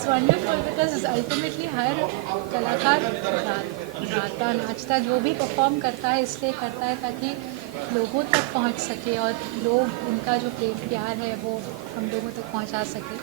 It's wonderful because ultimately हर कलाकार गाता नाचता जो भी परफॉर्म करता है इसलिए करता है ताकि लोगों तक पहुंच सके और लोग उनका जो प्रेम प्यार है वो हम लोगों तक पहुंचा सके।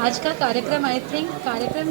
आज का कार्यक्रम आई थिंक कार्यक्रम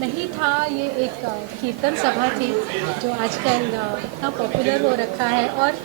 नहीं था, ये एक कीर्तन सभा थी जो आजकल इतना पॉपुलर हो रखा है। और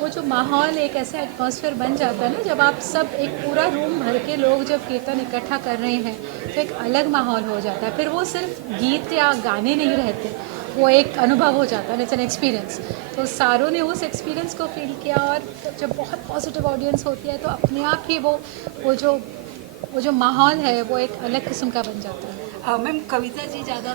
वो जो माहौल एक ऐसा एटमॉस्फेयर बन जाता है ना, जब आप सब एक पूरा रूम भर के लोग जब कीर्तन इकट्ठा कर रहे हैं तो एक अलग माहौल हो जाता है। फिर वो सिर्फ गीत या गाने नहीं रहते, वो एक अनुभव हो जाता है, इट्स एन एक्सपीरियंस। तो सारों ने उस एक्सपीरियंस को फील किया और जब बहुत पॉजिटिव ऑडियंस होती है तो अपने आप ही वो जो माहौल है वो एक अलग किस्म का बन जाता है। मैम कविता जी ज़्यादा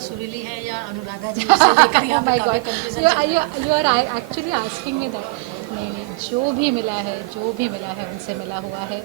सुरीली है या अनुराधा जी उसे लेकर यहाँ पे काफी confusion you are actually asking me that. नहीं, जो भी मिला है उनसे मिला हुआ है।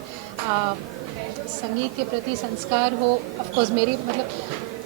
संगीत के प्रति संस्कार हो, ऑफ कोर्स मेरी मतलब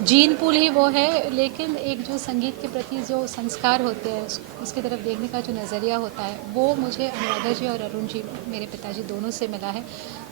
जीन पूल ही वो है, लेकिन एक जो संगीत के प्रति जो संस्कार होते हैं उसकी तरफ देखने का जो नज़रिया होता है वो मुझे अनुराधा जी और अरुण जी मेरे पिताजी दोनों से मिला है।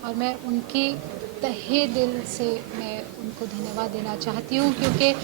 और मैं उनकी तहे दिल से मैं उनको धन्यवाद देना चाहती हूँ क्योंकि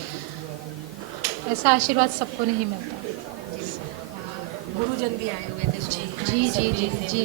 ऐसा आशीर्वाद सबको नहीं मिलता। गुरुजन भी आए हुए थे। जी जी जी जी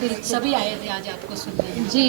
बिल्कुल सभी आए थे आज आपको सुनने। जी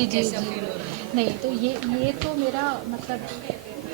नहीं तो ये तो मेरा मतलब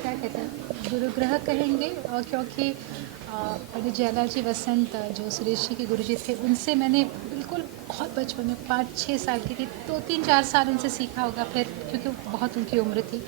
क्या कहते हैं गुरुग्रह कहेंगे। और क्योंकि पंडित जयलाल जी वसंत जो सुरेश जी के गुरुजी थे उनसे मैंने बिल्कुल बहुत बचपन में 5-6 साल की थी, 2-3-4 साल उनसे सीखा होगा, फिर क्योंकि बहुत उनकी उम्र थी।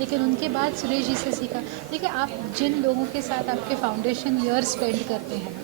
लेकिन उनके बाद सुरेश जी से सीखा। देखिए, आप जिन लोगों के साथ आपके फाउंडेशन ईयर स्पेंड करते हैं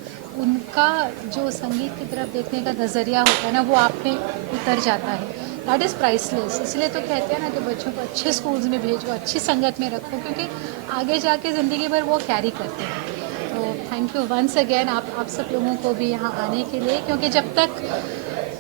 उनका जो संगीत की तरफ देखने का नज़रिया होता है ना वो आप में उतर जाता है। That is priceless. इसलिए तो कहते हैं ना कि बच्चों को अच्छे स्कूल्स में भेजो, अच्छी संगत में रखो, क्योंकि आगे जाके ज़िंदगी भर वो कैरी करते हैं। तो थैंक यू वंस अगेन आप सब लोगों को भी यहाँ आने के लिए, क्योंकि जब तक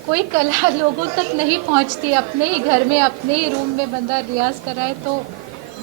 कोई कला लोगों तक नहीं पहुँचती, अपने ही घर में अपने ही रूम में बंदा रियाज़ कराए तो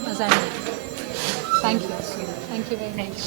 मज़ा नहीं। Thank you very much.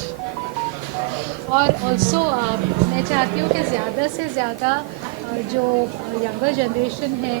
और ऑल्सो मैं चाहती हूँ कि ज़्यादा से ज़्यादा जो यंगर जनरेशन है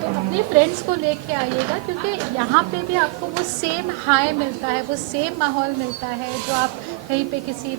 तो अपने फ्रेंड्स को लेके आइएगा, क्योंकि यहाँ पे भी आपको वो सेम हाई मिलता है, वो सेम माहौल मिलता है जो आप कहीं पे किसी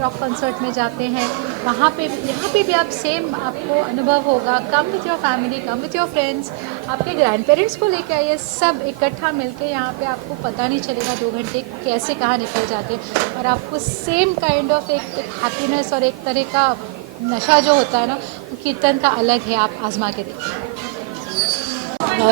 रॉक कॉन्सर्ट में जाते हैं वहाँ पे यहाँ पे भी आप सेम आपको अनुभव होगा। Come with your family, come with your friends, आपके ग्रैंड पेरेंट्स को लेके आइए, सब इकट्ठा मिलके यहाँ पे आपको पता नहीं चलेगा 2 घंटे कैसे कहाँ निकल जाते हैं। और आपको सेम काइंड ऑफ एक हैप्पीनेस और एक तरह का नशा जो होता है ना वो कीर्तन का अलग है, आप आजमा के देखिए।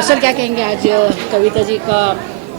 सर क्या कहेंगे आज कविता जी का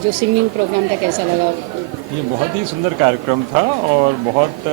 जो सिंगिंग प्रोग्राम था कैसा लगा? ये बहुत ही सुंदर कार्यक्रम था और बहुत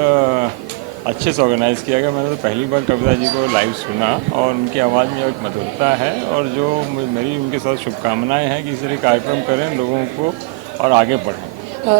अच्छे से ऑर्गेनाइज़ किया गया। मैंने तो पहली बार कविता जी को लाइव सुना और उनकी आवाज़ में एक मधुरता है और जो मेरी उनके साथ शुभकामनाएं हैं कि इस तरह कार्यक्रम करें लोगों को और आगे बढ़ें।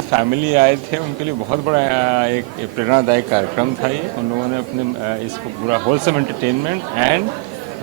फैमिली आए थे, उनके लिए बहुत बड़ा एक प्रेरणादायक कार्यक्रम था ये। उन लोगों ने अपने इसको पूरा wholesome entertainment and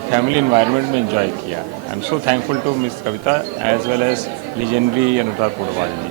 family environment में एंजॉय किया। I am so thankful to miss Kavita as well as legendary Anuradha Paudwal ji.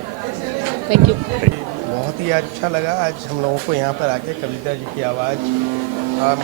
Thank you. बहुत ही अच्छा लगा आज हम लोगों को यहाँ पर आके कविता जी की आवाज़।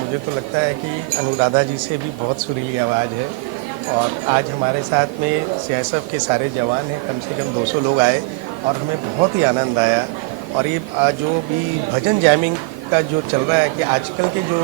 मुझे तो लगता है कि अनुराधा जी से भी बहुत सुरीली आवाज़ है। और आज हमारे साथ में सीआईएसएफ के सारे जवान हैं, कम से कम 200 लोग आए और हमें बहुत ही आनंद आया। और ये जो भी भजन जैमिंग का जो चल रहा है कि आजकल के जो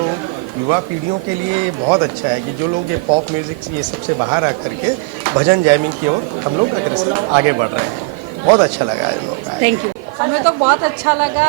युवा पीढ़ियों के लिए बहुत अच्छा है कि जो लोग ये पॉप म्यूज़िक ये सबसे बाहर आकर के भजन जैमिंग की ओर हम लोग अग्रसर आगे बढ़ रहे हैं। बहुत अच्छा लगा है लोग। Thank you. हमें तो बहुत अच्छा लगा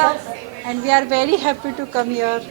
and we are very happy to come here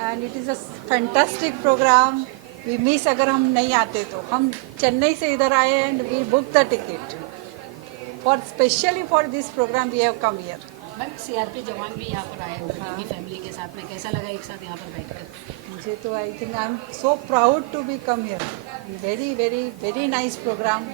and it is a fantastic programme. We miss अगर हम नहीं आते तो। हम चेन्नई से इधर आए and we book the ticket for specially for this programme we have come here. Ma'am CRP जवान भी यहाँ पर आए हुए हैं अपनी फैमिली के साथ में, कैसा लगा एक साथ यहाँ पर बैठकर? मुझे तो I think I am so proud to be come here. Very very very nice programme.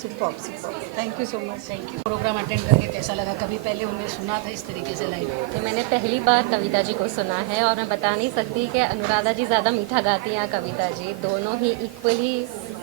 Super super. Thank you so much. Thank you. Programme attend करके कैसा लगा? कभी पहले उन्हें सुना था इस तरीके से लाइव? तो मैंने पहली बार कविता जी को सुना है और मैं बता नहीं सकती कि अनुराधा जी ज़्यादा मीठा गाती हैं या कविता जी, दोनों ही इक्वली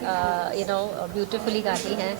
ब्यूटीफुली गाती हैं।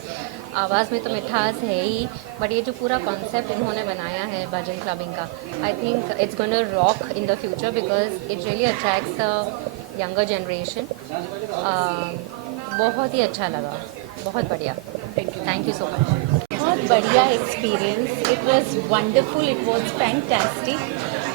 आवाज़ में तो मिठास है ही, बट ये जो पूरा कॉन्सेप्ट इन्होंने बनाया है भजन क्लबिंग का, I think it's gonna rock in the future because it really attracts the younger generation. बहुत ही अच्छा लगा, बहुत बढ़िया। Thank you so much. बहुत बढ़िया experience. It was wonderful. It was fantastic.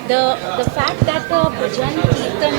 The fact that the bhajan kirtan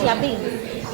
clubbing,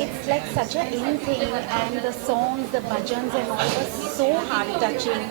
it's like such a in thing, and the songs, the bhajans and all was so heart touching.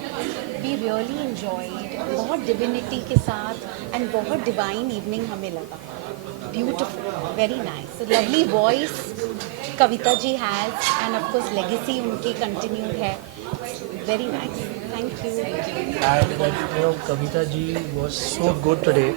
We really enjoyed. बहुत divinity के साथ and बहुत divine evening हमें लगा. Beautiful, very nice. So lovely voice Kavita ji has, and of course legacy उनकी continued है. Very nice. Thank you. And Kavita ji was so good today.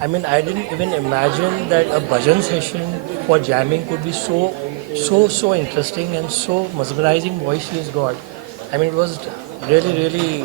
I mean, I didn't even imagine that a bhajan session for jamming could be so interesting and so mesmerizing voice she has got. I mean, it was really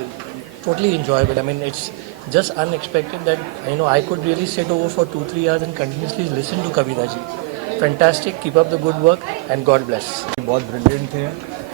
totally enjoyable. I mean, it's just unexpected that I could really sit over for 2-3 hours and continuously listen to Kavita ji. Fantastic. Keep up the good work and God bless. बहुत brilliant थे.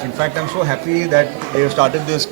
In fact, I'm so happy that they started this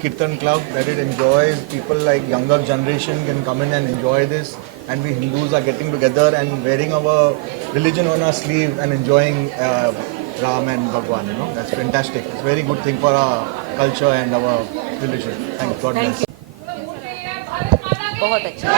Kirtan Club, that it enjoys, people like younger generation can come in and enjoy this, and we Hindus are getting together and wearing our religion on our sleeve and enjoying Ram and Bhagwan. That's fantastic. It's a very good thing for our culture and our religion. Thank God bless. बहुत अच्छा.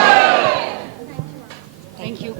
Thank you.